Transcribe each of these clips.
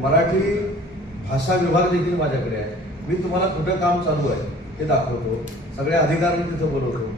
मराठी भाषा विभाग देखील माझ्याकडे आहे. मी तुम्हाला कुठं काम चालू आहे हे दाखवतो, सगळे अधिकारी तिथं बोलवतो.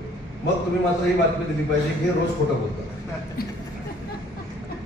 मग तुम्ही मात्र ही बातमी दिली पाहिजे की हे रोज खोटं बोलतात.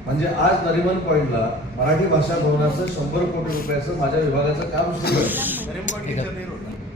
म्हणजे आज नरिमन पॉइंटला मराठी भाषा भवनाचं 100 कोटी रुपयाचं माझ्या विभागाचं काम सुरू आहे,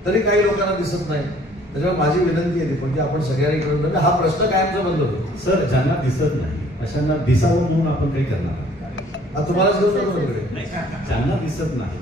तरी काही लोकांना दिसत नाही. त्याच्यामुळे माझी विनंती आहे पण की आपण सगळ्यांनी इकडून हा प्रश्न कायमचा बंद होतो. सर, ज्यांना दिसत नाही अशांना दिसावं म्हणून आपण काही करणार तुम्हालाच घेऊन जातो तिकडे. ज्यांना दिसत नाही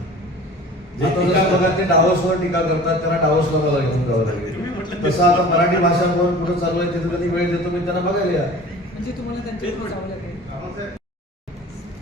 बघा ते डावसवर टीका करतात, त्यांना डावसला मला घेऊन जावं लागेल. तसं आता मराठी भाषा भवन कुठं चालू आहे तिथे कधी वेळ देतो मी त्यांना बघायला या. म्हणजे तुम्हाला त्यांच्याकडे जावं लागेल.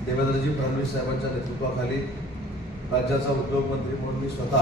देवेंद्रजी फडणवीस साहेबांच्या नेतृत्वाखाली राज्याचा उद्योग मंत्री म्हणून मी स्वतः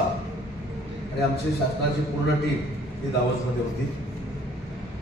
आणि आमची शासनाची पूर्ण टीम ही दावोसमध्ये होती.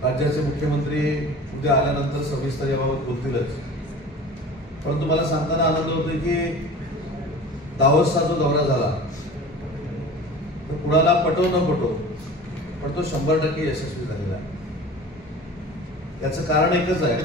राज्याचे मुख्यमंत्री उद्या आल्यानंतर सविस्तर याबाबत बोलतीलच, परंतु मला सांगताना आनंद होतो की दावोसचा जो दौरा झाला तो कुणाला पटो न पटो पण तो 100% यशस्वी झालेला आहे. याचं कारण एकच आहे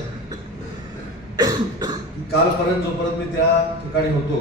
की कालपर्यंत जोपर्यंत मी त्या ठिकाणी होतो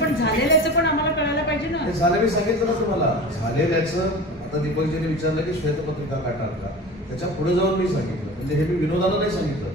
पण झालेल्याचं पण आम्हाला कळायला पाहिजे ना. ते झालं, मी सांगितलं ना तुम्हाला झालेल्याचं. आता दीपकजीने विचारलं की श्वेतपत्रिका काढणार का, त्याच्या पुढे जाऊन मी सांगितलं. म्हणजे हे मी विनोदाला नाही सांगितलं,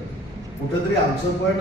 कुठंतरी आमचं पण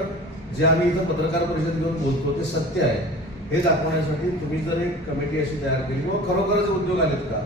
जे आम्ही इथं पत्रकार परिषद घेऊन बोलतो ते सत्य आहे हे दाखवण्यासाठी तुम्ही जर एक कमिटी अशी तयार केली किंवा खरोखरच उद्योग आलेत का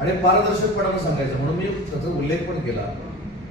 आणि पारदर्शकपणानं सांगायचं. म्हणून मी त्याचा उल्लेख पण केला.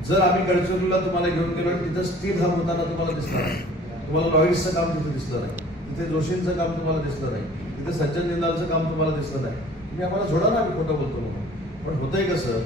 जर आम्ही गडचिरोलीला तुम्हाला घेऊन गेलो आणि तिथं स्थिर धाम होताना तुम्हाला दिसलं नाही, तुम्हाला लॉईड्सचं काम तिथे दिसलं नाही, तिथे जोशींचं काम तुम्हाला दिसलं नाही, तिथे सज्जन जिंदालचं काम तुम्हाला दिसलं नाही, तुम्ही आम्हाला सोडा ना, आम्ही खोटं बोलतो म्हणून. पण होतंय कसं,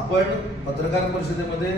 आपण पत्रकार परिषदेमध्ये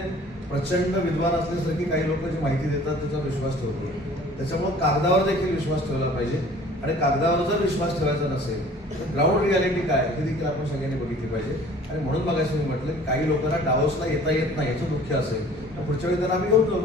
प्रचंड विद्वान असल्यासारखी काही लोक जी माहिती देतात त्याच्यावर विश्वास ठेवतो. त्याच्यामुळे कागदावर देखील विश्वास ठेवला पाहिजे आणि कागदावर जर विश्वास ठेवायचा नसेल तर ग्राउंड रियालिटी काय हे देखील आपण सगळ्यांनी बघितली पाहिजे. आणि म्हणून मगाशी मी म्हटलं की काही लोकांना डावोसला येता येत नाही याचं दुःख असेल तर पुढच्या वेळी त्यांना आम्ही घेऊन जाऊ.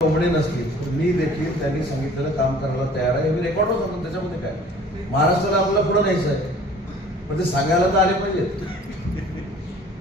कोंबडे नसतील तर मी देखील त्यांनी सांगितलेलं काम करायला तयार आहे. मी रेकॉर्ड होतो, त्याच्यामध्ये काय महाराष्ट्राला आपल्याला पुढे न्यायचं आहे पण ते सांगायला तर आले पाहिजेत.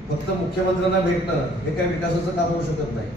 फक्त मुख्यमंत्र्यांना भेटणं हे काही विकासाचं काम होऊ शकत नाही.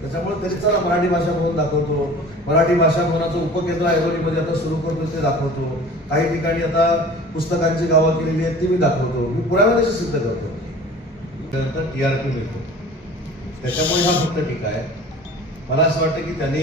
त्याच्यामुळे तरी चला मराठी भाषा भवन दाखवतो, मराठी भाषा भवनाचं उपकेंद्र ऐरोलीमध्ये आता सुरू करतो ते दाखवतो, काही ठिकाणी आता पुस्तकांची गावं केलेली आहेत ती मी दाखवतो, मी पुराव्याशी सिद्ध करतो. त्यानंतर TRP मिळतो, त्याच्यामुळे हा फक्त टीका आहे. मला असं वाटतं की त्यांनी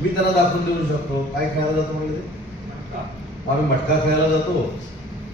मी त्यांना दाखवून देऊ शकतो. काय खेळायला जातो म्हणजे ते आम्ही मटका खेळायला जातो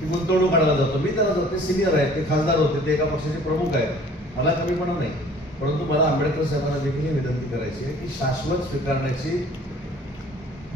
की गुंतवणूक काढायला जातो. मी त्यांना जातो, ते सिनियर आहेत, ते खासदार होते, ते एका पक्षाचे प्रमुख आहेत, मला कमीपणा नाही. परंतु मला आंबेडकर साहेबांना देखील ही विनंती करायची आहे की शाश्वत स्वीकारण्याची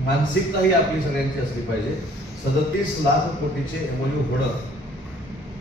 मानसिकता ही आपली सगळ्यांची असली पाहिजे. 37 लाख कोटीचे MOU होणं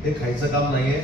हे खायचं काम नाहीये.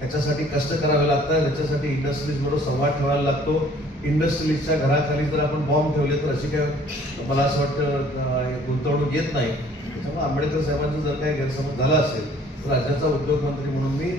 त्याच्यासाठी कष्ट करावे लागतात, त्याच्यासाठी इंडस्ट्रीज बरोबर संवाद ठेवायला लागतो. इंडस्ट्रीजच्या घराखाली जर आपण बॉम्ब ठेवले तर अशी काय मला असं वाटतं गुंतवणूक येत नाही. त्याच्यामुळे आंबेडकर साहेबांचं जर काही गैरसमज झाला असेल तर राज्याचा उद्योग मंत्री म्हणून मी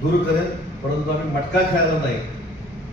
दूर करेन. परंतु आम्ही मटका खेळायला नाही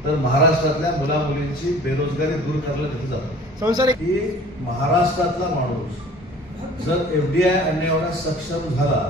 तर महाराष्ट्रातल्या मुला मुलींची बेरोजगारी दूर करायला तिथे जातो. की महाराष्ट्रातला माणूस जर FDI आणण्याएवढा सक्षम झाला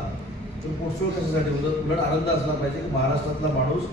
तर पुढचं कशासाठी उलट आनंद असला पाहिजे की महाराष्ट्रातला माणूस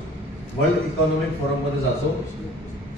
वर्ल्ड इकॉनॉमिक फोरममध्ये जातो,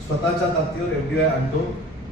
स्वतःच्या ताकदीवर FDI आणतो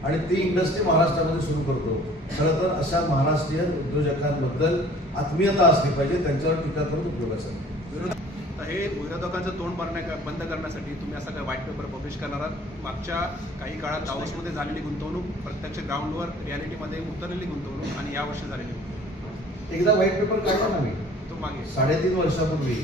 आणि ती इंडस्ट्री महाराष्ट्रामध्ये सुरू करतो. खरं तर अशा महाराष्ट्रीयन उद्योजकांबद्दल आत्मीयता असली पाहिजे, त्यांच्यावर टीका करून उपयोगाचं. हे विरोधकांचं तोंड बंद करण्यासाठी तुम्ही असा काय व्हाईट पेपर पब्लिश करणार आहात? मागच्या काही काळात दावोसमध्ये झालेली गुंतवणूक, प्रत्यक्ष ग्राउंडवर रियालिटीमध्ये उतरलेली गुंतवणूक आणि यावर्षी झालेली गुंतवणूक, एकदा व्हाईट पेपर काढला ना मी तो मागे 3.5 वर्षापूर्वी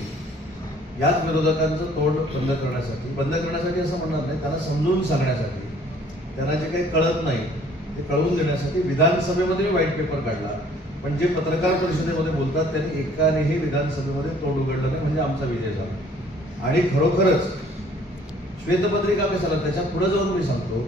याच विरोधकांचं तोंड बंद करण्यासाठी असं म्हणणार नाही, त्यांना समजून सांगण्यासाठी, त्यांना जे काही कळत नाही ते कळवून देण्यासाठी विधानसभेमध्ये मी व्हाईट पेपर काढला. पण जे पत्रकार परिषदेमध्ये बोलतात त्यांनी एकानेही विधानसभेमध्ये तोंड उघडलं नाही, म्हणजे आमचा विजय झाला. आणि खरोखरच श्वेतपत्रिका कशाला, त्याच्या पुढे जाऊन मी सांगतो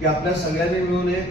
की आपल्या सगळ्यांनी मिळून एक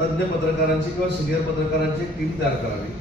तज्ज्ञ पत्रकारांची किंवा सिनियर पत्रकारांची एक टीम तयार करावी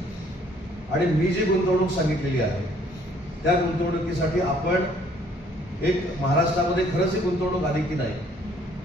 आणि मी जी गुंतवणूक सांगितलेली आहे त्या गुंतवणुकीसाठी आपण एक महाराष्ट्रामध्ये खरंच ही गुंतवणूक आली की नाही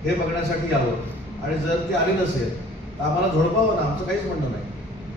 हे बघण्यासाठी यावं. आणि जर ती आली नसेल तर आम्हाला झोडपावं ना, आमचं काहीच म्हणणं नाही.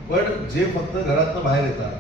पण जे फक्त घरातनं बाहेर येतात,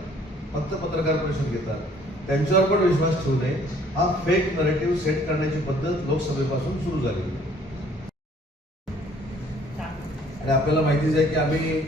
फक्त पत्रकार परिषद घेतात, त्यांच्यावर पण विश्वास ठेवू नये. हा फेक नरेटिव्ह सेट करण्याची पद्धत लोकसभेपासून सुरू झाली. आणि आपल्याला माहितीच आहे की आम्ही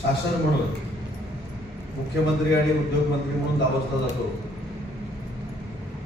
शासन म्हणून मुख्यमंत्री आणि उद्योग मंत्री म्हणून दावोसला जातो,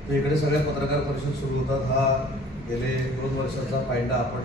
तर इकडे सगळ्या पत्रकार परिषद सुरू होतात. हा गेले 2 वर्षाचा फायदा आपण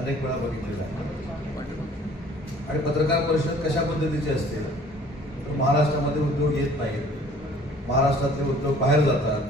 अनेक वेळा बघितलेला आहे. आणि पत्रकार परिषद कशा पद्धतीची असते, तर महाराष्ट्रामध्ये उद्योग येत नाहीत, महाराष्ट्रातले उद्योग बाहेर जातात,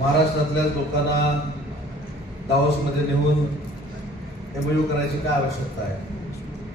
महाराष्ट्रातल्या लोकांना दावोसमध्ये नेऊन MOU करायची काय आवश्यकता आहे,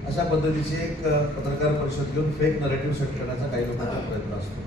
अशा पद्धतीची एक पत्रकार परिषद घेऊन फेक नरेटिव्ह सेट करण्याचा काही लोकांचा प्रयत्न असतो.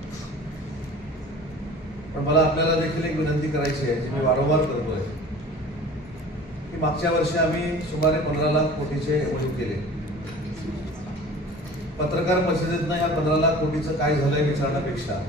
पण मला आपल्याला देखील एक विनंती करायची आहे, जी मी वारंवार करतोय, की मागच्या वर्षी आम्ही सुमारे 15 लाख कोटीचे MOU केले. पत्रकार परिषदेतनं या 15 लाख कोटीचं काय झालंय विचारण्यापेक्षा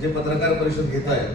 जे पत्रकार परिषद घेत आहेत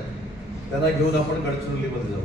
त्यांना घेऊन आपण गडचिरोलीमध्ये जाऊ,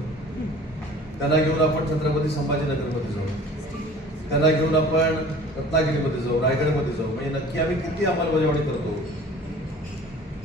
त्यांना घेऊन आपण छत्रपती संभाजीनगरमध्ये जाऊ, त्यांना घेऊन आपण रत्नागिरीमध्ये जाऊ, रायगडमध्ये जाऊ. म्हणजे नक्की आम्ही किती अंमलबजावणी करतो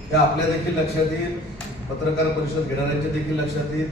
हे आपल्या देखील लक्षात येईल, पत्रकार परिषद घेणाऱ्यांच्या देखील लक्षात येईल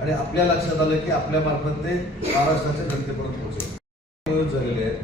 आणि आपल्या लक्षात आलं की आपल्या मार्फत ते महाराष्ट्राच्या जनतेपर्यंत पोहोचेल. झालेले आहेत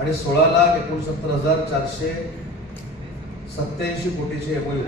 आणि 16,69,487 कोटीचे MOU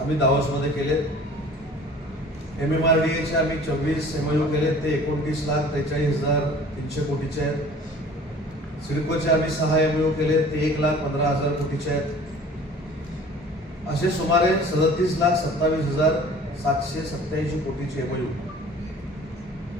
आम्ही दावोसमध्ये केलेत. MMRDA चे आम्ही 24 MOU केलेत, ते 29,43,300 कोटीचे आहेत. सिडकोचे आम्ही 6 MOU केलेत, ते 1,15,000 कोटीचे आहेत. असे सुमारे 37,27,787 कोटीचे MOU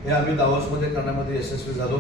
हे आम्ही दावोसमध्ये करण्यामध्ये यशस्वी झालो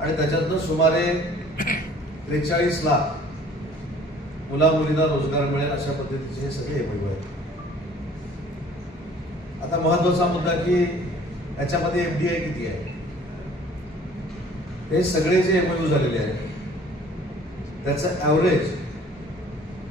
आणि त्याच्यातनं सुमारे 43 लाख मुला मुलींना रोजगार मिळेल अशा पद्धतीचे हे सगळे MOU आहेत. आता महत्वाचा मुद्दा की याच्यामध्ये FDI किती आहे. हे सगळे जे MOU झालेले आहेत त्याचं ॲव्हरेज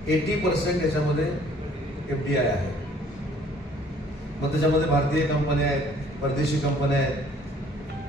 80% याच्यामध्ये FDI आहे. मग त्याच्यामध्ये भारतीय कंपन्या आहेत, परदेशी कंपन्या आहेत,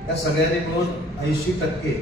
या सगळ्यांनी मिळून 80%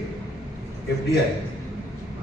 FDI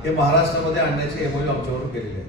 हे महाराष्ट्रामध्ये आणण्याचे MOU आमच्यावर केलेले आहेत.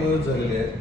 MOU झालेले आहेत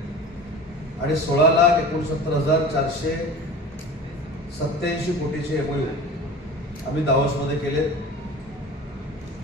आणि 16,69,487 कोटीचे MOU आम्ही दावोसमध्ये केलेत.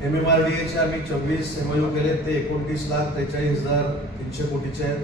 MMRDA चे आम्ही 24 MOU केलेत, ते 29,43,300 कोटीचे आहेत.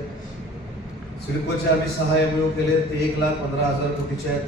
सिडकोचे आम्ही 6 MOU केलेत, ते 1,15,000 कोटीचे आहेत.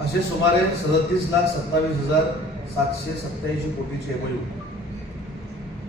असे सुमारे 37,27,787 कोटीचे MOU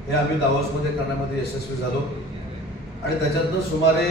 हे आम्ही दावोसमध्ये करण्यामध्ये यशस्वी झालो आणि त्याच्यातनं सुमारे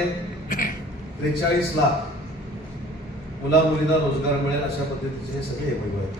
43 लाख मुला मुलींना रोजगार मिळेल अशा पद्धतीचे हे सगळे MOU आहेत.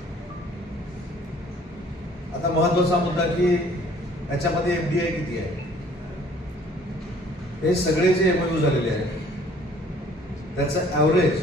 आता महत्वाचा मुद्दा की याच्यामध्ये FDI किती आहे. हे सगळे जे MOU झालेले आहेत त्याचं ॲव्हरेज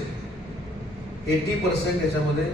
80% याच्यामध्ये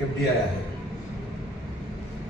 FDI आहे.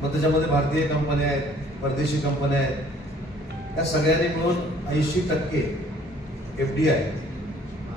मग त्याच्यामध्ये भारतीय कंपन्या आहेत, परदेशी कंपन्या आहेत, या सगळ्यांनी मिळून 80% FDI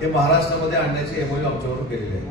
हे महाराष्ट्रामध्ये आणण्याचे MOU आमच्यावर केलेले आहेत.